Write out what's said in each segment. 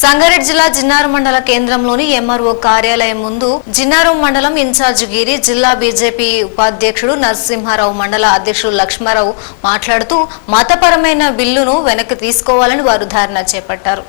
సంగారెడ్డి జిల్లా జిన్నారం మండల కేంద్రంలోని ఎంఆర్ఓ కార్యాలయం ముందు జిన్నారం మండలం ఇన్ఛార్జ్ గిరి, జిల్లా బీజేపీ ఉపాధ్యక్షుడు నరసింహారావు, మండల అధ్యక్షుడు లక్ష్మారావు మాట్లాడుతూ మతపరమైన బిల్లును వెనక్కి తీసుకోవాలని వారు ధర్నా చేపట్టారు.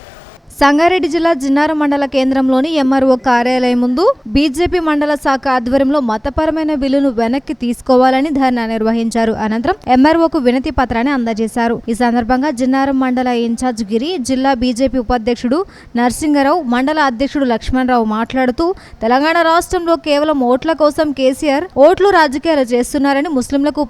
సంగారెడ్డి జిల్లా జిన్నారం మండల కేంద్రంలోని ఎంఆర్ఓ కార్యాలయం ముందు బీజేపీ మండల శాఖ ఆధ్వర్యంలో మతపరమైన బిల్లును వెనక్కి తీసుకోవాలని ధర్నా నిర్వహించారు. అనంతరం ఎంఆర్ఓకు వినతి పత్రాన్ని అందజేశారు. ఈ సందర్భంగా జిన్నారం మండల ఇన్ఛార్జ్ గిరి, జిల్లా బీజేపీ ఉపాధ్యక్షుడు నరసింహారావు, మండల అధ్యక్షుడు లక్ష్మణరావు మాట్లాడుతూ తెలంగాణ రాష్ట్రంలో కేవలం ఓట్ల కోసం కేసీఆర్ ఓట్లు రాజకీయాలు చేస్తున్నారని, ముస్లింలకు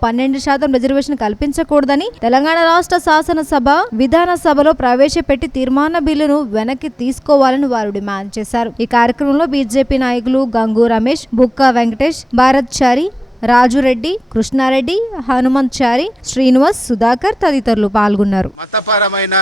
12% రిజర్వేషన్ కల్పించకూడదని తెలంగాణ రాష్ట్ర శాసనసభ విధానసభలో ప్రవేశపెట్టి తీర్మాన బిల్లును వెనక్కి తీసుకోవాలని వారు డిమాండ్ చేశారు. ఈ కార్యక్రమంలో బీజేపీ నాయకులు గంగు రమేష్, బుక్కా వెంకటేష్, భారత్ చారి, రాజురెడ్డి, కృష్ణారెడ్డి, హనుమంత్ చారి, శ్రీనివాస్, సుధాకర్ తదితరులు పాల్గొన్నారు. మతపరమైన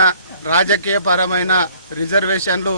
రాజకీయపరమైన రిజర్వేషన్లు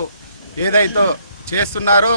ఏదైతే చేస్తున్నారో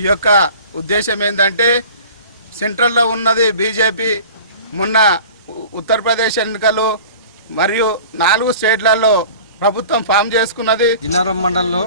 ఈ యొక్క ఉద్దేశం ఏంటంటే, సెంట్రల్లో ఉన్నది బీజేపీ. మొన్న ఉత్తరప్రదేశ్ ఎన్నికలు మరియు 4 స్టేట్లలో ప్రభుత్వం ఫామ్ చేసుకున్నది. జిన్నారం మండలంలో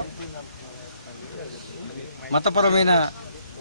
మతపరమైన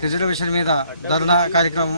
రిజర్వేషన్ మీద ధర్నా కార్యక్రమం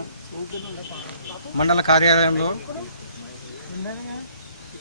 మండల కార్యాలయంలో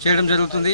చేయడం జరుగుతుంది.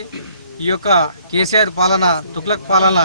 ఈ యొక్క కేసీఆర్ పాలన, తుగ్లక్ పాలన,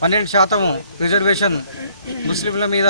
12% రిజర్వేషన్ ముస్లింల మీద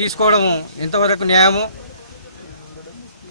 తీసుకోవడం ఎంతవరకు న్యాయము?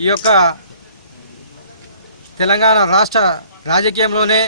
ఈ యొక్క తెలంగాణ రాష్ట్ర రాజకీయంలోనే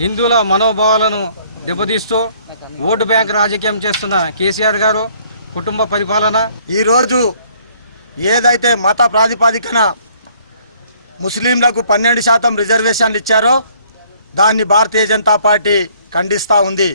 హిందువుల మనోభావాలను దెబ్బతీస్తూ ఓటు బ్యాంక్ రాజకీయం చేస్తున్న కేసీఆర్ గారు కుటుంబ పరిపాలన. ఈరోజు ఏదైతే మత ప్రాతిపదికన ముస్లింలకు 12% రిజర్వేషన్లు ఇచ్చారో దాన్ని భారతీయ జనతా పార్టీ ఖండిస్తూ ఉంది.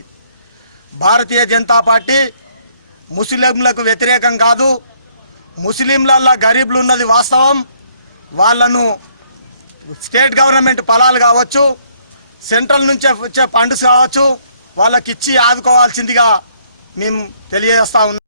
భారతీయ జనతా పార్టీ ముస్లింలకు వ్యతిరేకం కాదు. ముస్లింలల్లో గరీబులు ఉన్నది వాస్తవం. వాళ్ళను స్టేట్ గవర్నమెంట్ ఫలాలు కావచ్చు, సెంట్రల్ నుంచే వచ్చే ఫండ్స్ కావచ్చు, వాళ్ళకి ఇచ్చి ఆదుకోవాల్సిందిగా మేము తెలియజేస్తా ఉన్నాం.